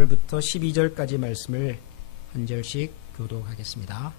1절부터 12절까지 말씀을 한 절씩 교독하겠습니다.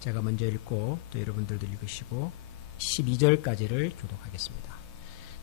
제가 먼저 읽고 또 여러분들도 읽으시고 12절까지를 교독하겠습니다.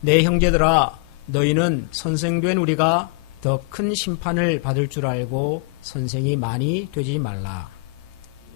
내 형제들아, 너희는 선생된 우리가 더 큰 심판을 받을 줄 알고 선생이 많이 되지 말라.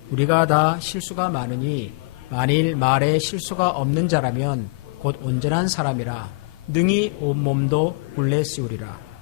우리가 다 실수가 많으니 만일 말에 실수가 없는 자라면 곧 온전한 사람이라 능히 온몸도 굴레 씌우리라.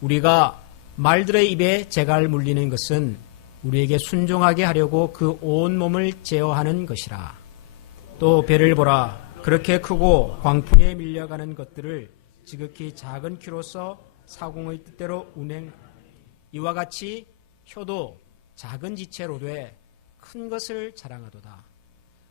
우리가 말들의 입에 재갈 물리는 것은 우리에게 순종하게 하려고 그 온몸을 제어하는 것이라. 또 배를 보라. 그렇게 크고 광풍에 밀려가는 것들을 지극히 작은 키로서 사공의 뜻대로 운행. 이와 같이 혀도 작은 지체로 돼 큰 것을 자랑하도다.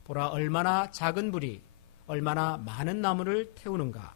보라, 얼마나 작은 불이 얼마나 많은 나무를 태우는가.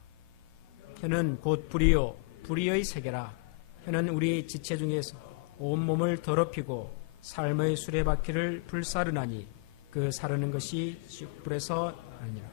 혀는 곧 불이요 불의의 세계라. 혀는 우리 지체 중에서 온몸을 더럽히고 삶의 수레바퀴를 불사르나니 그 사르는 것이 불에서 아니라.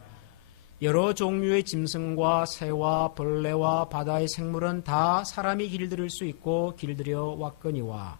여러 종류의 짐승과 새와 벌레와 바다의 생물은 다 사람이 길들일 수 있고 길들여 왔거니와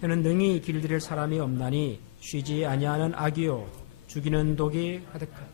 혀는 능히 길들일 사람이 없나니 쉬지 아니하는 악이요 죽이는 독이 가득하다.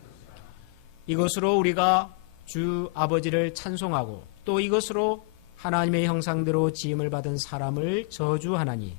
이것으로 우리가 주 아버지를 찬송하고 또 이것으로 하나님의 형상대로 지음을 받은 사람을 저주하나니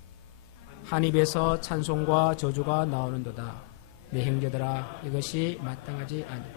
한 입에서 찬송과 저주가 나오는도다. 내 형제들아, 이것이 마땅하지 아니라.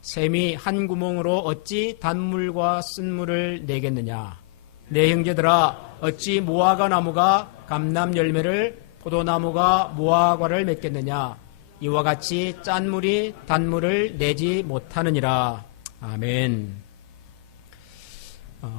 샘이 한 구멍으로 어찌 단물과 쓴물을 내겠느냐. 내 형제들아, 어찌 무화과 나무가 감람 열매를 포도나무가 무화과를 맺겠느냐. 이와 같이 짠 물이 단물을 내지 못하느니라. 아멘.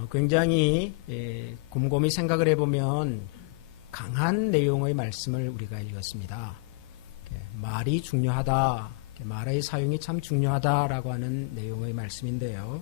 굉장히 곰곰이 생각을 해보면 강한 내용의 말씀을 우리가 읽었습니다. 말이 중요하다, 말의 사용이 참 중요하다라고 하는 내용의 말씀인데요.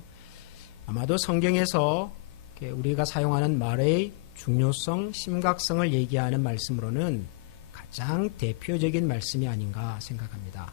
아마도 성경에서 우리가 사용하는 말의 중요성, 심각성을 얘기하는 말씀으로는 가장 대표적인 말씀이 아닌가 생각합니다.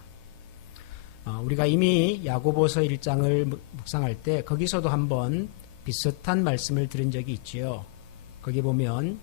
우리가 이미 야고보서 1장을 묵상할 때 거기서도 한번 비슷한 말씀을 들은 적이 있지요. 거기 보면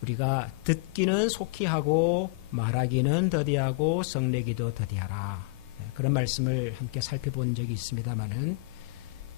우리가 듣기는 속히 하고 말하기는 더디하고 성내기도 더디하라. 그런 말씀을 함께 살펴본 적이 있습니다만은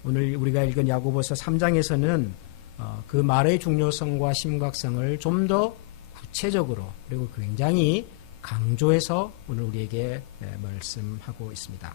오늘 우리가 읽은 야고보서 3장에서는 그 말의 중요성과 심각성을 좀 더 구체적으로 그리고 굉장히 강조해서 오늘 우리에게 말씀하고 있습니다.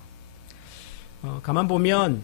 가만 보면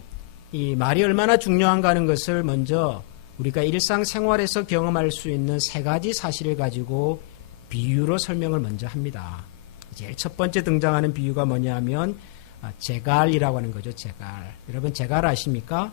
이 말이 얼마나 중요한가 하는 것을 먼저 우리가 일상생활에서 경험할 수 있는 세 가지 사실을 가지고 비유로 설명을 먼저 합니다. 제일 첫 번째 등장하는 비유가 뭐냐면 재갈이라고 하는 거죠. 재갈. 여러분 재갈 아십니까?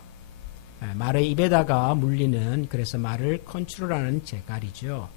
말의 입에다가 물리는, 그래서 말을 컨트롤하는 재갈이죠.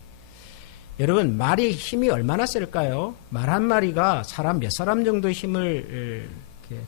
여러분 말이 힘이 얼마나 셀까요? 말 한 마리가 몇 사람 정도의 힘을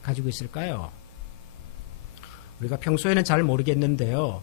가지고 있을까요? 우리가 평소에는 잘 모르겠는데요.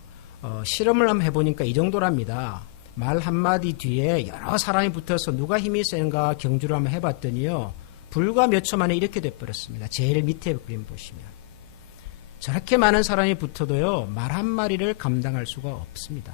실험을 한번 해보니까 이 정도랍니다. 말 한마디 뒤에 여러 사람이 붙어서 누가 힘이 센가 경주를 한번 해봤더니요. 불과 몇 초 만에 이렇게 돼버렸습니다. 제일 밑에 그림 보시면. 저렇게 많은 사람이 붙어도요. 말 한 마리를 감당할 수가 없습니다.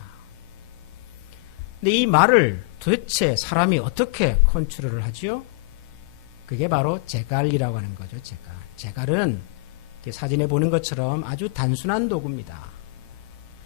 근데 이 말을 도대체 사람이 어떻게 컨트롤을 하죠? 그게 바로 재갈이라고 하는 거죠. 재갈. 재갈은 사진에 보는 것처럼 아주 단순한 도구입니다.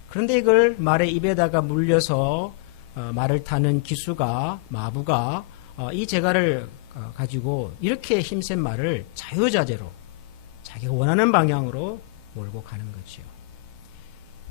그런데 이걸 말의 입에다가 물려서 말을 타는 기수가, 마부가 이 재갈을 가지고 이렇게 힘센 말을 자유자재로 자기가 원하는 방향으로 몰고 가는 거죠.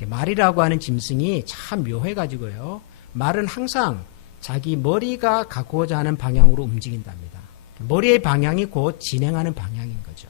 말이라고 하는 짐승이 참 묘해가지고요. 말은 항상 자기 머리가 가고자 하는 방향으로 움직인답니다. 머리의 방향이 곧 진행하는 방향인 거죠.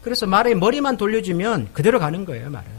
그래서 말의 머리만 돌려주면 그대로 가는 거예요, 말은.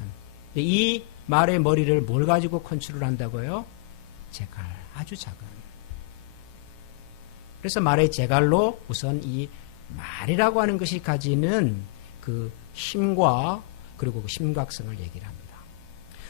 이 말의 머리를 뭘 가지고 컨트롤 한다고요? 재갈, 아주 작은. 그래서 말의 재갈로 우선 이 말이라고 하는 것이 가지는 그 힘과 그리고 그 심각성을 얘기를 합니다.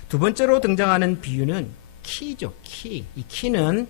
두 번째로 등장하는 비유는 키죠, 키. 이 키는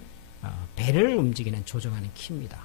배를 움직이는, 조정하는 키입니다.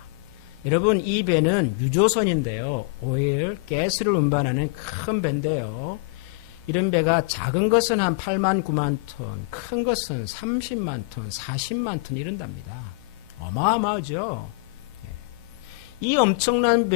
여러분, 이 배는 유조선인데요. 오일, 가스를 운반하는 큰 배인데요. 이런 배가 작은 것은 한 8만 9만 톤, 큰 것은 30만 톤, 40만 톤 이런답니다. 어마어마하죠. 이 엄청난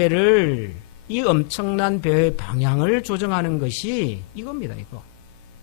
배의 방향을 조정하는 것이 이겁니다. 이거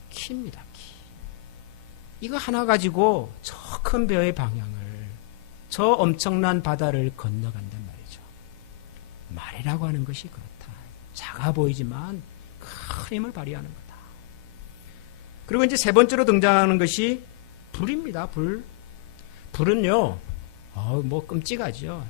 키입니다. 키. 이거 하나 가지고 저 큰 배의 방향을, 저 엄청난 바다를 건너간단 말이죠. 말이라고 하는 것이 그렇다. 작아 보이지만 큰 힘을 발휘하는 거다. 그리고 이제 세 번째로 등장하는 것이 불입니다. 불. 불은요, 뭐 끔찍하죠.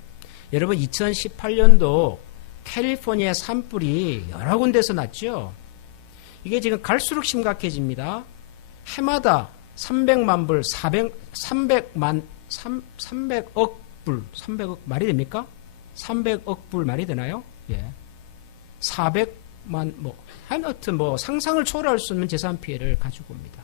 여러분 2018년도 캘리포니아 산불이 여러 군데서 났죠. 이게 지금 갈수록 심각해집니다. 해마다 300만 불, 300억 불, 300억 말이 됩니까? 300억 불 말이 되나요? 예. 400만, 하여튼 상상을 초월할 수 없는 재산 피해를 가지고 옵니다.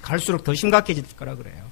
갈수록 더 심각해질 거라 그래요.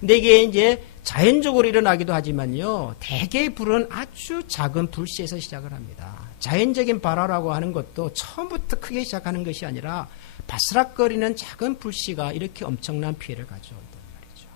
근데 이게 이제 자연적으로 일어나기도 하지만요, 대개의 불은 아주 작은 불씨에서 시작을 합니다. 자연적인 발화라고 하는 것도 처음부터 크게 시작하는 것이 아니라 바스락거리는 작은 불씨가 이렇게 엄청난 피해를 가져온단 말이죠.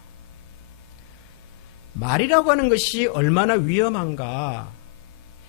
말이라고 하는 것이 얼마나 위험한가,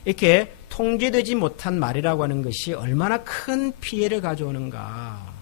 이렇게 통제되지 못한 말이라고 하는 것이 얼마나 큰 피해를 가져오는가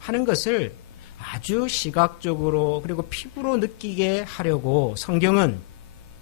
하는 것을 아주 시각적으로 그리고 피부로 느끼게 하려고 성경은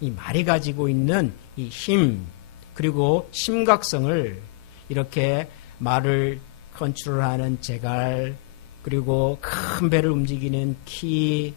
이 말이 가지고 있는 이 힘 그리고 심각성을 이렇게 말을 컨트롤하는 제갈, 그리고 큰 배를 움직이는 키,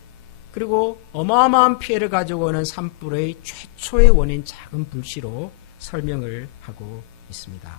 그리고 어마어마한 피해를 가져오는 산불의 최초의 원인 작은 불씨로 설명을 하고 있습니다.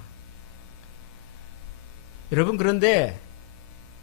여러분, 그런데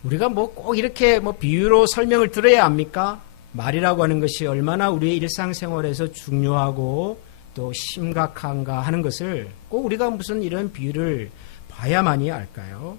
우리가 꼭 이렇게 비유로 설명을 들어야 합니까? 말이라고 하는 것이 얼마나 우리의 일상생활에서 중요하고 또 심각한가 하는 것을 꼭 우리가 무슨 이런 비유를 봐야만이 알까요?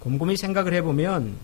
곰곰이 생각을 해보면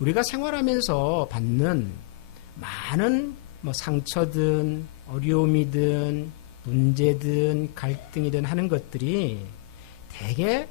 우리가 생활하면서 받는 많은 상처든 어려움이든 문제든 갈등이든 하는 것들이 대개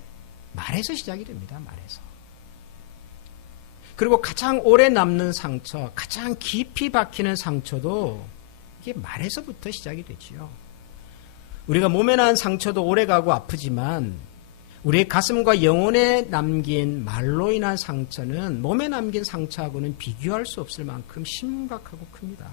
말에서 시작이 됩니다. 말에서. 그리고 가장 오래 남는 상처, 가장 깊이 박히는 상처도 이게 말에서부터 시작이 되지요. 우리가 몸에 난 상처도 오래가고 아프지만 우리의 가슴과 영혼에 남긴 말로 인한 상처는 몸에 남긴 상처하고는 비교할 수 없을 만큼 심각하고 큽니다.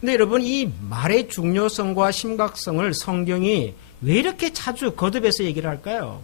근데 여러분, 이 말의 중요성과 심각성을 성경이 왜 이렇게 자주 거듭해서 얘기를 할까요?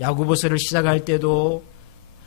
야고보서를 시작할 때도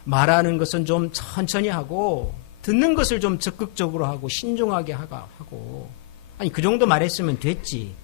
말하는 것은 좀 천천히 하고 듣는 것을 좀 적극적으로 하고 신중하게 하고, 아니 그 정도 말했으면 됐지.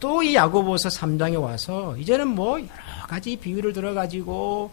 또 이 야고보서 3장에 와서 이제는 여러 가지 비유를 들어가지고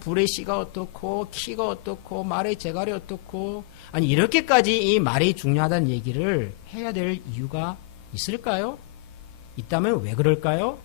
불의 씨가 어떻고 키가 어떻고 말의 재갈이 어떻고, 아니 이렇게까지 이 말이 중요하다는 얘기를 해야 될 이유가 있을까요? 있다면 왜 그럴까요?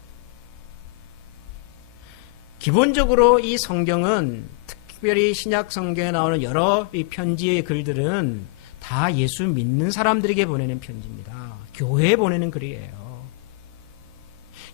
기본적으로 이 성경은, 특별히 신약 성경에 나오는 여러 이 편지의 글들은 다 예수 믿는 사람들에게 보내는 편지입니다. 교회에 보내는 글이에요.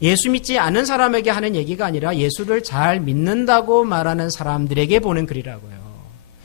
예수 믿지 않는 사람에게 하는 얘기가 아니라 예수를 잘 믿는다고 말하는 사람들에게 보낸 글이라고요.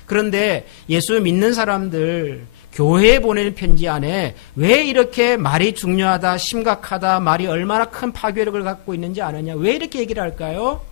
그런데 예수 믿는 사람들, 교회에 보내는 편지 안에 왜 이렇게 말이 중요하다, 심각하다, 말이 얼마나 큰 파괴력을 갖고 있는지 아느냐, 왜 이렇게 얘기를 할까요?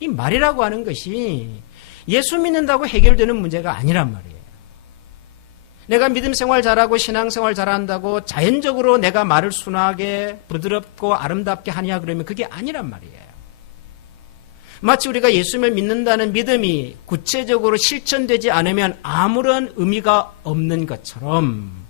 이 말이라고 하는 것이 예수 믿는다고 해결되는 문제가 아니란 말이에요. 내가 믿음 생활 잘하고 신앙 생활 잘한다고 자연적으로 내가 말을 순하게 부드럽고 아름답게 하냐 그러면 그게 아니란 말이에요. 마치 우리가 예수를 믿는다는 믿음이 구체적으로 실천되지 않으면 아무런 의미가 없는 것처럼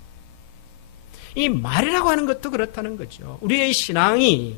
이 말이라고 하는 것도 그렇다는 거죠. 우리의 신앙이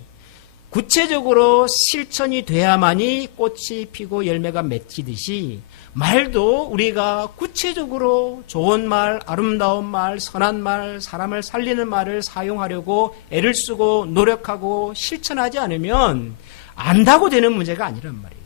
구체적으로 실천이 돼야만이 꽃이 피고 열매가 맺히듯이 말도 우리가 구체적으로 좋은 말, 아름다운 말, 선한 말, 사람을 살리는 말을 사용하려고 애를 쓰고 노력하고 실천하지 않으면 안다고 되는 문제가 아니란 말이에요.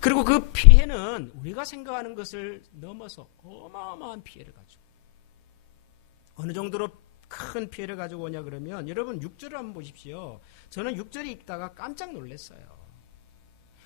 그리고 그 피해는 우리가 생각하는 것을 넘어서 어마어마한 피해를 가지고, 어느 정도로 큰 피해를 가지고 오냐 그러면 여러분 6절을 한번 보십시오. 저는 6절을 읽다가 깜짝 놀랐어요.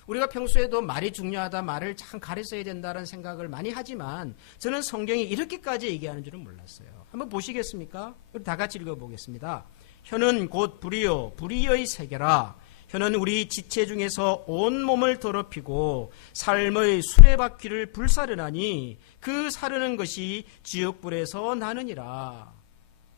우리가 평소에도 말이 중요하다, 말을 참 가려써야 된다는 생각을 많이 하지만 저는 성경이 이렇게까지 얘기하는 줄은 몰랐어요. 한번 보시겠습니까? 우리 다 같이 읽어보겠습니다. 혀는 곧 불이요 불의의 세계라. 혀는 우리 지체 중에서 온 몸을 더럽히고 삶의 수레바퀴를 불사르나니 그 사르는 것이 지옥불에서 나느니라.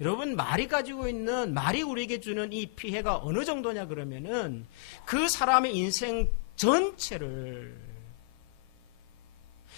여러분, 말이 가지고 있는, 말이 우리에게 주는 이 피해가 어느 정도냐 그러면은 그 사람의 인생 전체를,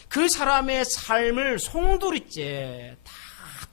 그 사람의 삶을 송두리째 다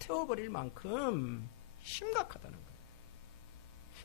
태워버릴 만큼 심각하다는 거예요.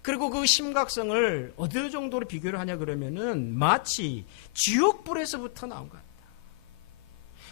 그리고 그 심각성을 어느 정도로 비교를 하냐 그러면은 마치 지옥불에서부터 나온 것 같다.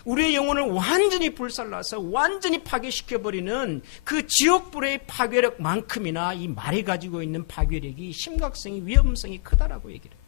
우리의 영혼을 완전히 불살라서 완전히 파괴시켜버리는 그 지옥불의 파괴력만큼이나 이 말이 가지고 있는 파괴력이, 심각성이, 위험성이 크다라고 얘기를 해요.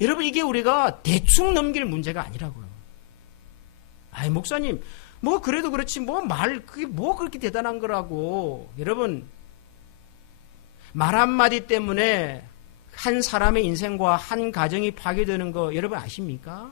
여러분, 이게 우리가 대충 넘길 문제가 아니라고요. 아이, 목사님, 뭐 그래도 그렇지 그게 뭐 그렇게 대단한 거라고. 여러분, 말 한마디 때문에 한 사람의 인생과 한 가정이 파괴되는 거 여러분 아십니까?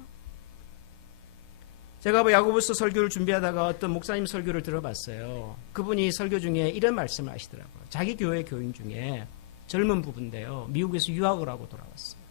제가 야고보서 설교를 준비하다가 어떤 목사님 설교를 들어봤어요. 그분이 설교 중에 이런 말씀을 하시더라고요. 자기 교회 교인 중에 젊은 부부인데요. 미국에서 유학을 하고 돌아왔어요.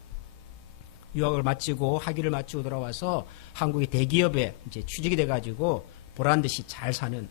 유학을 마치고 학위를 마치고 돌아와서 한국의 대기업에 이제 취직이 돼가지고 보란듯이 잘 사는.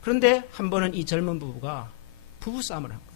그런데 한 번은 이 젊은 부부가 부부싸움을 한 거예요.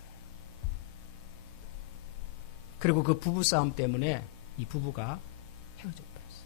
그리고 그 부부싸움 때문에 이 부부가 헤어져 버렸어요.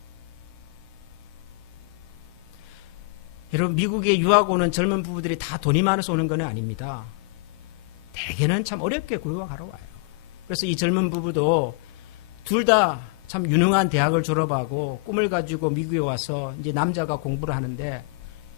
여러분, 미국에 유학 오는 젊은 부부들이 다 돈이 많아서 오는 건 아닙니다. 대개는 참 어렵게 유학하러 와요. 그래서 이 젊은 부부도 둘 다 참 유능한 대학을 졸업하고 꿈을 가지고 미국에 와서 이제 남자가 공부를 하는데,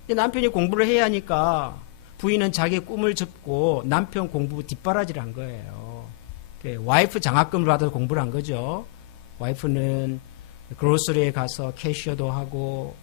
이제 남편이 공부를 해야 하니까 부인은 자기 꿈을 접고 남편 공부 뒷바라지를 한 거예요. 와이프 장학금을 받아서 공부를 한 거죠. 와이프는 그로서리에 가서 캐셔도 하고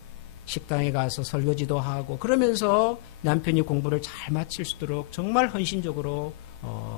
식당에 가서 설거지도 하고, 그러면서 남편이 공부를 잘 마칠 수 있도록 정말 헌신적으로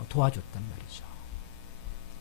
도와줬단 말이죠.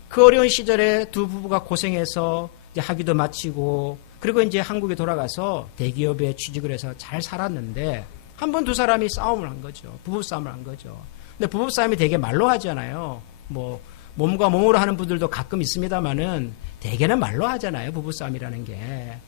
그 어려운 시절에 두 부부가 고생해서 이제 학위도 마치고, 그리고 이제 한국에 돌아가서 대기업에 취직을 해서 잘 살았는데, 한 번 두 사람이 싸움을 한 거죠. 부부싸움을 한 거죠. 근데 부부싸움이 되게 말로 하잖아요. 뭐 몸과 몸으로 하는 분들도 가끔 있습니다만은 대개는 말로 하잖아요. 부부싸움이라는 게.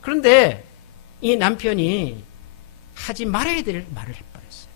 그런데 이 남편이 하지 말아야 될 말을 해버렸어요.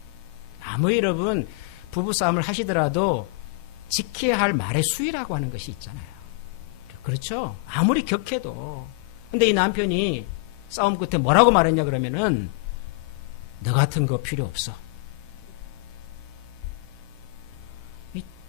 아무리 여러분 부부싸움을 하시더라도 지켜야 할 말의 수위라고 하는 것이 있잖아요. 그렇죠? 아무리 격해도. 근데 이 남편이 싸움 끝에 뭐라고 말했냐 그러면은, 너 같은 거 필요 없어.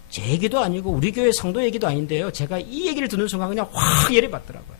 제 얘기도 아니고 우리 교회 성도 얘기도 아닌데요. 제가 이 얘기를 듣는 순간 그냥 확 열이 받더라고요.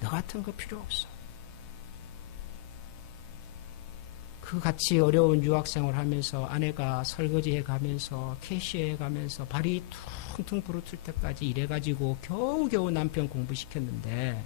너 같은 거 필요 없어. 그 같이 어려운 유학생활을 하면서 아내가 설거지해 가면서 캐시해 가면서 발이 퉁퉁 부르틀 때까지 일해가지고 겨우겨우 남편 공부시켰는데,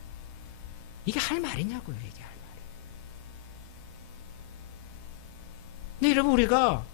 이게 할 말이냐고요. 이게 할 말이. 근데 여러분, 우리가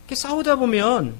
이렇게 싸우다 보면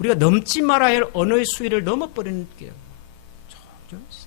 우리가 넘지 말아야 할 언어의 수위를 넘어버리는 게 점점 있어요.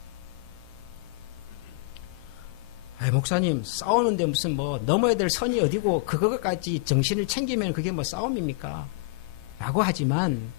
목사님, 싸우는데 무슨 넘어야 될 선이 어디고 그거까지 정신을 챙기면 그게 싸움입니까? 라고 하지만,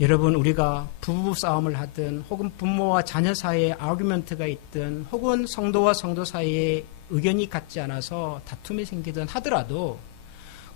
여러분, 우리가 부부 싸움을 하든 혹은 부모와 자녀 사이에 아규먼트가 있든 혹은 성도와 성도 사이에 의견이 같지 않아서 다툼이 생기든 하더라도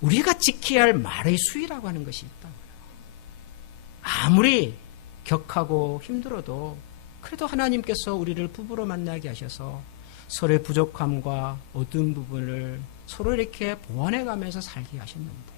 우리가 지켜야 할 말의 수위라고 하는 것이 있다고요. 아무리 격하고 힘들어도 그래도 하나님께서 우리를 부부로 만나게 하셔서 서로의 부족함과 어두운 부분을 서로 이렇게 보완해가면서 살게 하셨는데,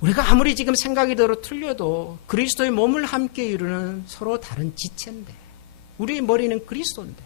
우리가 아무리 지금 생각이 더러 틀려도 그리스도의 몸을 함께 이루는 서로 다른 지체인데, 우리의 머리는 그리스도인데,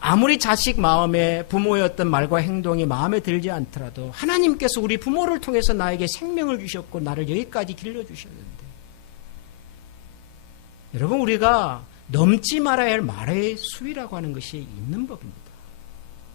아무리 자식 마음에 부모의 어떤 말과 행동이 마음에 들지 않더라도 하나님께서 우리 부모를 통해서 나에게 생명을 주셨고 나를 여기까지 길러주셨는데, 여러분, 우리가 넘지 말아야 할 말의 수위라고 하는 것이 있는 법입니다.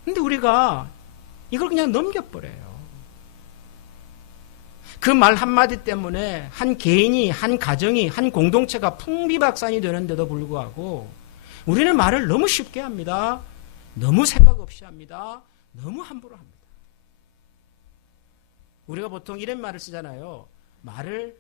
그런데 우리가 이걸 그냥 넘겨버려요. 그 말 한마디 때문에 한 개인이, 한 가정이, 한 공동체가 풍비박산이 되는데도 불구하고 우리는 말을 너무 쉽게 합니다. 너무 생각 없이 합니다. 너무 함부로 합니다. 우리가 보통 이런 말을 쓰잖아요. 말을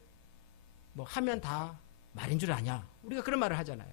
뭐 하면 다 말인 줄 아냐. 우리가 그런 말을 하잖아요.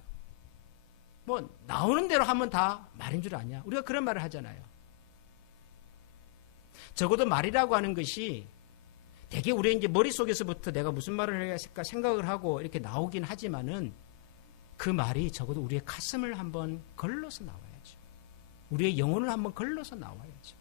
뭐 나오는 대로 하면 다 말인 줄 아냐. 우리가 그런 말을 하잖아요. 적어도 말이라고 하는 것이 되게 우리 이제 머릿속에서부터 내가 무슨 말을 해야 할까 생각을 하고 이렇게 나오긴 하지만은 그 말이 적어도 우리의 가슴을 한번 걸러서 나와야죠. 우리의 영혼을 한번 걸러서 나와야죠.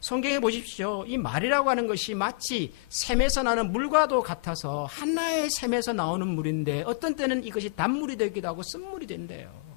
성경에 보십시오. 이 말이라고 하는 것이 마치 샘에서 나는 물과도 같아서 하나의 샘에서 나오는 물인데 어떤 때는 이것이 단물이 되기도 하고 쓴물이 된대요.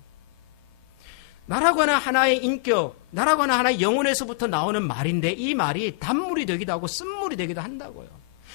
나라고 하는 하나의 인격, 나라고 하는 하나의 영혼에서부터 나오는 말인데 이 말이 단물이 되기도 하고 쓴물이 되기도 한다고요.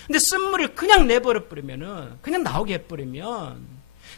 근데 쓴물을 그냥 내버려버리면은, 그냥 나오게 해버리면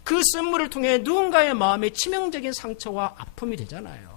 그 쓴물을 통해 누군가의 마음에 치명적인 상처와 아픔이 되잖아요.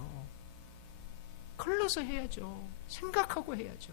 걸러서 해야죠. 생각하고 해야죠.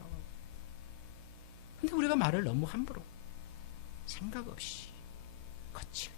근데 우리가 말을 너무 함부로, 생각 없이, 거칠게.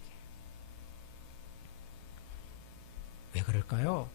왜 그럴까요?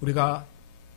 우리가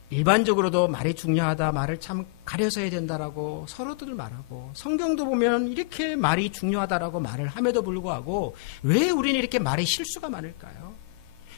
일반적으로도 말이 중요하다, 말을 참 가려서 해야 된다라고 서로들 말하고, 성경도 보면 이렇게 말이 중요하다라고 말을 함에도 불구하고 왜 우리는 이렇게 말에 실수가 많을까요?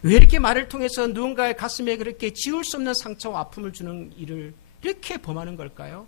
왜 이렇게 말을 통해서 누군가의 가슴에 그렇게 지울 수 없는 상처와 아픔을 주는 일을 이렇게 범하는 걸까요?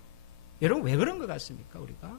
여러분 왜 그런 것 같습니까, 우리가?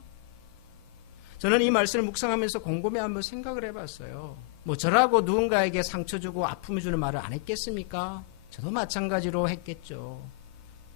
저는 이 말씀을 묵상하면서 곰곰이 한번 생각을 해봤어요. 뭐 저라고 누군가에게 상처 주고 아픔을 주는 말을 안 했겠습니까? 저도 마찬가지로 했겠죠.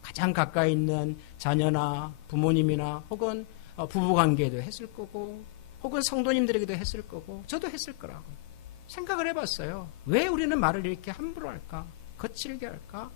가장 가까이 있는 자녀나 부모님이나 혹은 부부관계에도 했을 거고 혹은 성도님들에게도 했을 거고 저도 했을 거라고 생각을 해봤어요. 왜 우리는 말을 이렇게 함부로 할까? 거칠게 할까?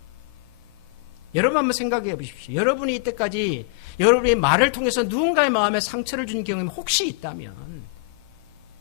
여러분 한번 생각해 보십시오. 여러분이 이때까지 여러분의 말을 통해서 누군가의 마음에 상처를 준 경험이 혹시 있다면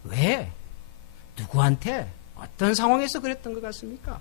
왜? 누구한테? 어떤 상황에서 그랬던 것 같습니까?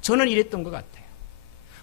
저는 이랬던 것 같아요.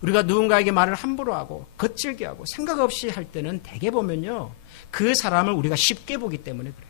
우리가 누군가에게 말을 함부로 하고 거칠게 하고 생각 없이 할 때는 대개 보면요. 그 사람을 우리가 쉽게 보기 때문에 그래요.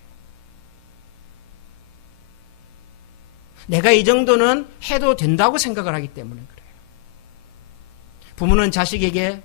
내가 이 정도는 해도 된다고 생각을 하기 때문에 그래요. 부모는 자식에게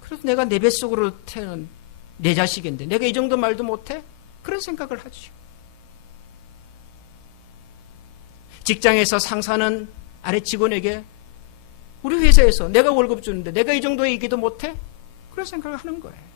그래도 내가 내 뱃속으로 태어난 내 자식인데 내가 이 정도 말도 못해? 그런 생각을 하죠. 직장에서 상사는 아래 직원에게 우리 회사에서 내가 월급 주는데 내가 이 정도 얘기도 못해? 그런 생각을 하는 거예요.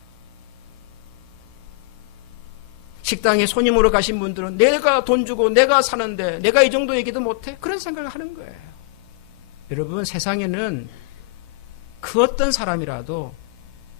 식당에 손님으로 가신 분들은 내가 돈 주고 내가 사는데 내가 이 정도 얘기도 못해? 그런 생각을 하는 거예요. 여러분 세상에는 그 어떤 사람이라도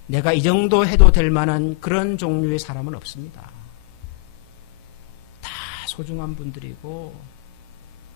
내가 이 정도 해도 될 만한 그런 종류의 사람은 없습니다. 다 소중한 분들이고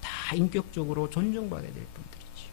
다 인격적으로 존중받아야 될 분들이죠.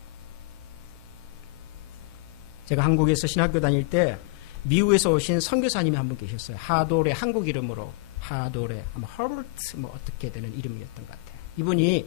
제가 한국에서 신학교 다닐 때 미국에서 오신 선교사님이 한 분 계셨어요. 하도레, 한국 이름으로 하도레, 아마 허버트 뭐 어떻게 되는 이름이었던 것 같아요. 이분이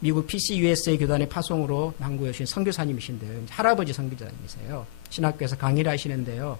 미국 PCUSA 교단의 파송으로 한국에 오신 선교사님이신데요. 할아버지 선교사님이세요. 신학교에서 강의를 하시는데요.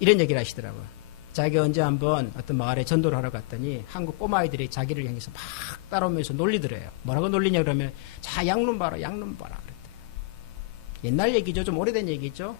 이런 얘기를 하시더라고요. 자기가 언제 한번 어떤 마을에 전도를 하러 갔더니 한국 꼬마아이들이 자기를 향해서 막 따라오면서 놀리더래요. 뭐라고 놀리냐 그러면 자 양놈 봐라 양놈 봐라 그랬대요. 옛날 얘기죠. 좀 오래된 얘기죠.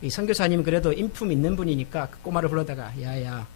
이 선교사님은 그래도 인품 있는 분이니까 그 꼬마를 불러다가 야야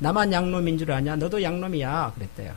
나만 양놈인 줄 아냐? 너도 양놈이야 그랬대요.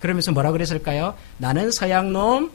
그러면서 뭐라 그랬을까요? 나는 서양놈,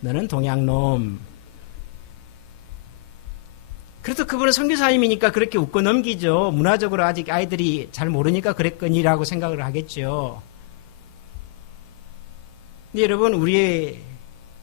너는 동양놈. 그래도 그분은 선교사님이니까 그렇게 웃고 넘기죠. 문화적으로 아직 아이들이 잘 모르니까 그랬거니라고 생각을 하겠죠. 근데 여러분 우리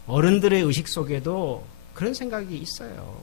어른들의 의식 속에도 그런 생각이 있어요.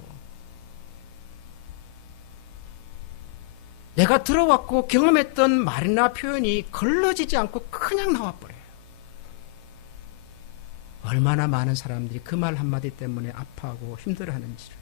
내가 들어왔고 경험했던 말이나 표현이 걸러지지 않고 그냥 나와버려요. 얼마나 많은 사람들이 그 말 한마디 때문에 아파하고 힘들어하는지를.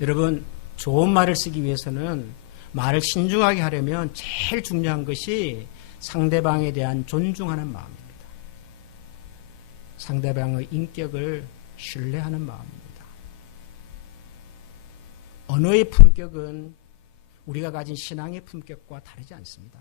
여러분 좋은 말을 쓰기 위해서는 말을 신중하게 하려면 제일 중요한 것이 상대방에 대한 존중하는 마음입니다. 상대방의 인격을 신뢰하는 마음입니다. 언어의 품격은 우리가 가진 신앙의 품격과 다르지 않습니다.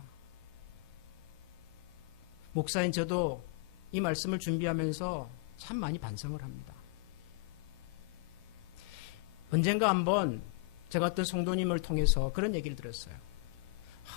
목사인 저도 이 말씀을 준비하면서 참 많이 반성을 합니다. 언젠가 한번 제가 어떤 성도님을 통해서 그런 얘기를 들었어요.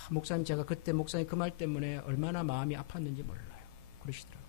목사님, 제가 그때 목사님 그 말 때문에 얼마나 마음이 아팠는지 몰라요. 그러시더라고요.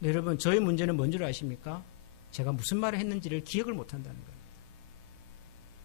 네, 여러분, 저의 문제는 뭔 줄 아십니까? 제가 무슨 말을 했는지를 기억을 못한다는 거예요.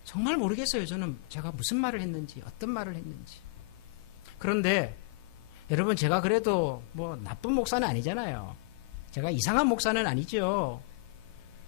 정말 모르겠어요. 저는 제가 무슨 말을 했는지, 어떤 말을 했는지. 그런데 여러분, 제가 그래도 뭐 나쁜 목사는 아니잖아요. 제가 이상한 목사는 아니죠.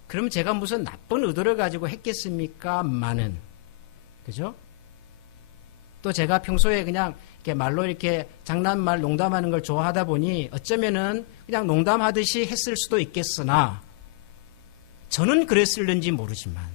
그럼 제가 무슨 나쁜 의도를 가지고 했겠습니까? 많은. 그죠? 또 제가 평소에 그냥 이렇게 말로 이렇게 장난말, 농담하는 걸 좋아하다 보니 어쩌면은 그냥 농담하듯이 했을 수도 있겠으나 저는 그랬을는지 모르지만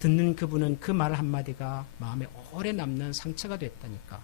듣는 그분은 그 말 한마디가 마음에 오래 남는 상처가 됐다니까.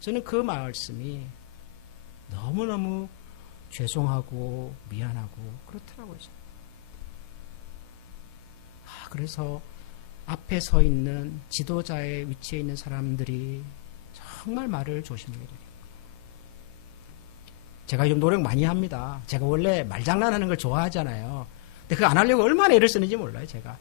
저는 그 말씀이 너무너무 죄송하고 미안하고 그렇더라고요. 그래서 앞에 서 있는 지도자의 위치에 있는 사람들이 정말 말을 조심해야 돼요. 제가 요즘 노력 많이 합니다. 제가 원래 말장난하는 걸 좋아하잖아요. 근데 그거 안 하려고 얼마나 애를 쓰는지 몰라요, 제가.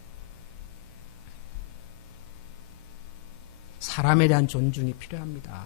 사람에 대한 존중이 필요합니다.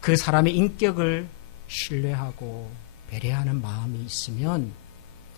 그 사람의 인격을 신뢰하고 배려하는 마음이 있으면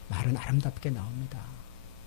말은 아름답게 나옵니다.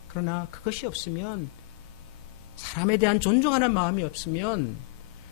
그러나 그것이 없으면, 사람에 대한 존중하는 마음이 없으면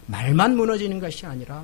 말만 무너지는 것이 아니라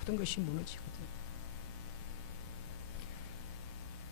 모든 것이 무너지거든요.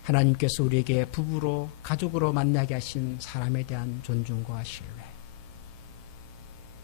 하나님께서 우리에게 부부로, 가족으로 만나게 하신 사람에 대한 존중과 신뢰,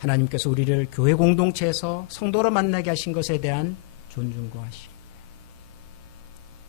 하나님께서 우리를 교회 공동체에서 성도로 만나게 하신 것에 대한 존중과 신뢰,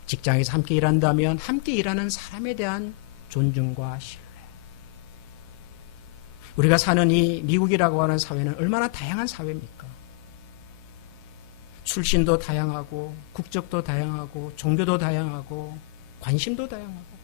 직장에서 함께 일한다면 함께 일하는 사람에 대한 존중과 신뢰. 우리가 사는 이 미국이라고 하는 사회는 얼마나 다양한 사회입니까? 출신도 다양하고, 국적도 다양하고, 종교도 다양하고, 관심도 다양하고.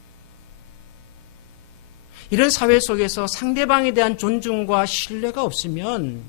이런 사회 속에서 상대방에 대한 존중과 신뢰가 없으면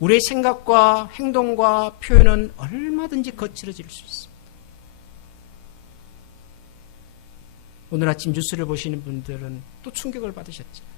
우리의 생각과 행동과 표현은 얼마든지 거칠어질 수 있습니다. 오늘 아침 뉴스를 보시는 분들은 또 충격을 받으셨죠.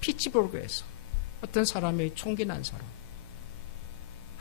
피츠버그에서 어떤 사람의 총기 난 사람,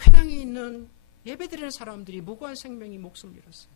회당에 있는 예배드리는 사람들이 무고한 생명이 목숨을 잃었어요.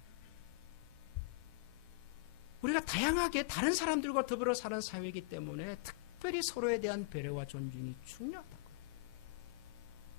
우리가 다양하게 다른 사람들과 더불어 사는 사회이기 때문에 특별히 서로에 대한 배려와 존중이 중요하다고요.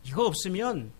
이거 없으면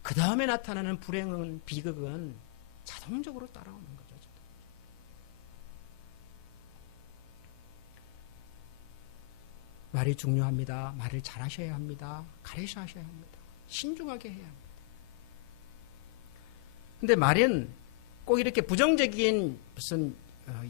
그 다음에 나타나는 불행은, 비극은 자동적으로 따라오는 거죠. 말이 중요합니다. 말을 잘하셔야 합니다. 가르쳐 하셔야 합니다. 신중하게 해야 합니다. 근데 말은 꼭 이렇게 부정적인 무슨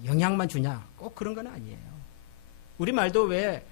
영향만 주냐? 꼭 그런 건 아니에요. 우리 말도 왜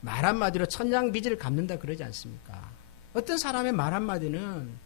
말 한마디로 천냥빚을 갚는다 그러지 않습니까? 어떤 사람의 말 한마디는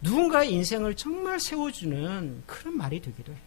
누군가의 인생을 정말 세워주는 그런 말이 되기도 해요.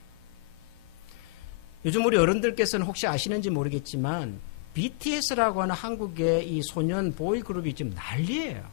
요즘 우리 어른들께서는 혹시 아시는지 모르겠지만 BTS라고 하는 한국의 이 소년 보이그룹이 지금 난리예요.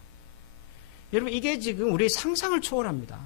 여러분, 이게 지금 우리의 상상을 초월합니다.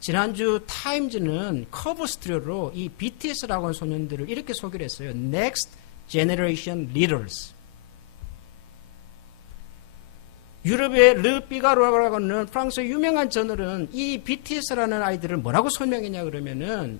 지난주 타임즈는 커버 스토리로 이 BTS라고 하는 소년들을 이렇게 소개를 했어요. Next Generation Leaders. 유럽의 르 피가로라고 하는 프랑스의 유명한 저널은 이 BTS라는 아이들을 뭐라고 설명했냐 그러면은,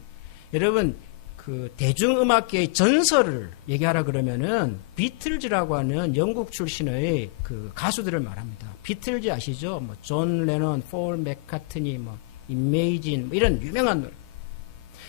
여러분, 그 대중음악계의 전설을 얘기하라 그러면은 비틀즈라고 하는 영국 출신의 그 가수들을 말합니다. 비틀즈 아시죠? 뭐 존 레논, 폴 맥카트니, 뭐 이메이진, 뭐 이런 유명한 노래.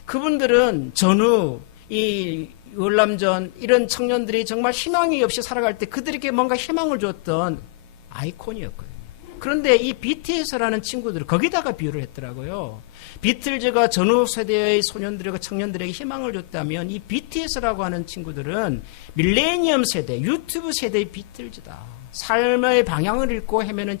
그분들은 전후 이 월남전 이런 청년들이 정말 희망이 없이 살아갈 때 그들에게 뭔가 희망을 줬던 아이콘이었거든요. 그런데 이 BTS라는 친구들을 거기다가 비유를 했더라고요. 비틀즈가 전후 세대의 소년들과 청년들에게 희망을 줬다면 이 BTS라고 하는 친구들은 밀레니엄 세대, 유튜브 세대의 비틀즈다. 삶의 방향을 잃고 헤매는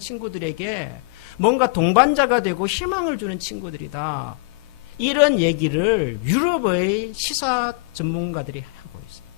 친구들에게 뭔가 동반자가 되고 희망을 주는 친구들이다. 이런 얘기를 유럽의 시사 전문가들이 하고 있어요.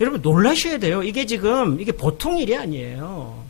여러분 놀라셔야 돼요. 이게 지금 이게 보통 일이 아니에요.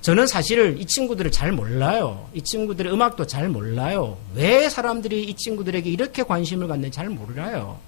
저는 사실 이 친구들을 잘 몰라요. 이 친구들의 음악도 잘 몰라요. 왜 사람들이 이 친구들에게 이렇게 관심을 갖는지 잘 몰라요.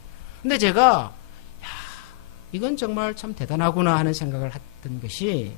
근데 제가 이건 정말 참 대단하구나 하는 생각을 했던 것이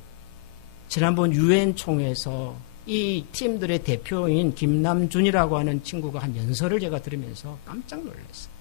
지난번 유엔 총회에서 이 팀들의 대표인 김남준이라고 하는 친구가 한 연설을 제가 들으면서 깜짝 놀랐어요.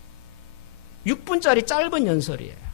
6분짜리 짧은 연설이에요.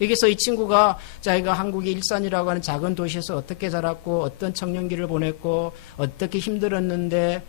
여기서 이 친구가 자기가 한국의 일산이라고 하는 작은 도시에서 어떻게 자랐고 어떤 청년기를 보냈고 어떻게 힘들었는데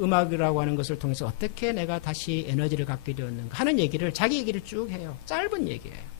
음악이라고 하는 것을 통해서 어떻게 내가 다시 에너지를 갖게 되었는가 하는 얘기를 자기 얘기를 쭉 해요. 짧은 얘기예요.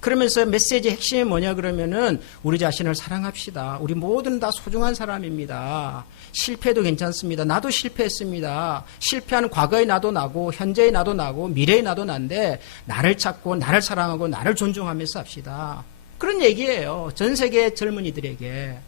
그러면서 메시지 핵심이 뭐냐 그러면은 우리 자신을 사랑합시다. 우리 모두는 다 소중한 사람입니다. 실패도 괜찮습니다. 나도 실패했습니다. 실패한 과거의 나도 나고 현재의 나도 나고 미래의 나도 난데 나를 찾고 나를 사랑하고 나를 존중하면서 합시다. 그런 얘기예요. 전 세계 젊은이들에게.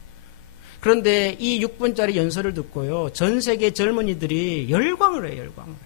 그런데 이 6분짜리 연설을 듣고요. 전 세계 젊은이들이 열광을 해요. 열광을 해요.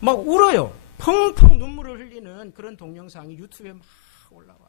막 울어요. 펑펑 눈물을 흘리는 그런 동영상이 유튜브에 막 올라와요.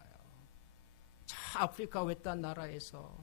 저 아프리카 외딴 나라에서,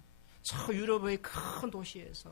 저 유럽의 큰 도시에서,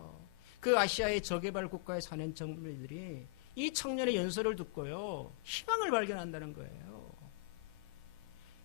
그 아시아의 저개발 국가에 사는 젊은이들이 이 청년의 연설을 듣고요, 희망을 발견한다는 거예요.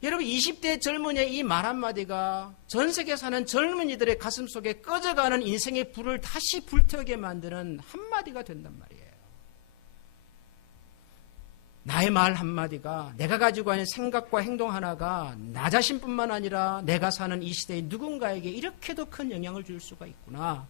여러분, 20대 젊은이의 이 말 한마디가 전 세계에 사는 젊은이들의 가슴 속에 꺼져가는 인생의 불을 다시 불태우게 만드는 한마디가 된단 말이에요. 나의 말 한마디가, 내가 가지고 있는 생각과 행동 하나가 나 자신뿐만 아니라 내가 사는 이 시대의 누군가에게 이렇게도 큰 영향을 줄 수가 있구나.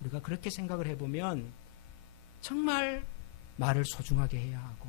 우리가 그렇게 생각을 해보면 정말 말을 소중하게 해야 하고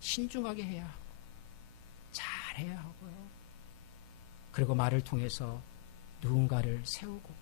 신중하게 해야 하고 잘해야 하고요. 그리고 말을 통해서 누군가를 세우고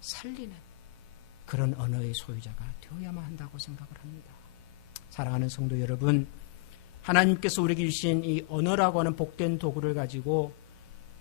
살리는 그런 언어의 소유자가 되어야만 한다고 생각을 합니다. 사랑하는 성도 여러분, 하나님께서 우리에게 주신 이 언어라고 하는 복된 도구를 가지고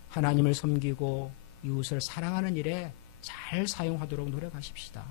하나님을 섬기고 이웃을 사랑하는 일에 잘 사용하도록 노력하십시다.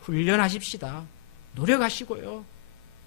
훈련하십시다. 노력하시고요.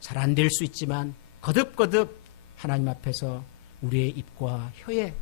잘 안 될 수 있지만 거듭거듭 하나님 앞에서 우리의 입과 혀에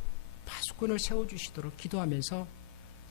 파수꾼을 세워주시도록 기도하면서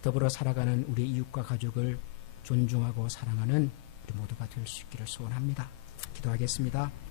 더불어 살아가는 우리 이웃과 가족을 존중하고 사랑하는 우리 모두가 될 수 있기를 소원합니다. 기도하겠습니다.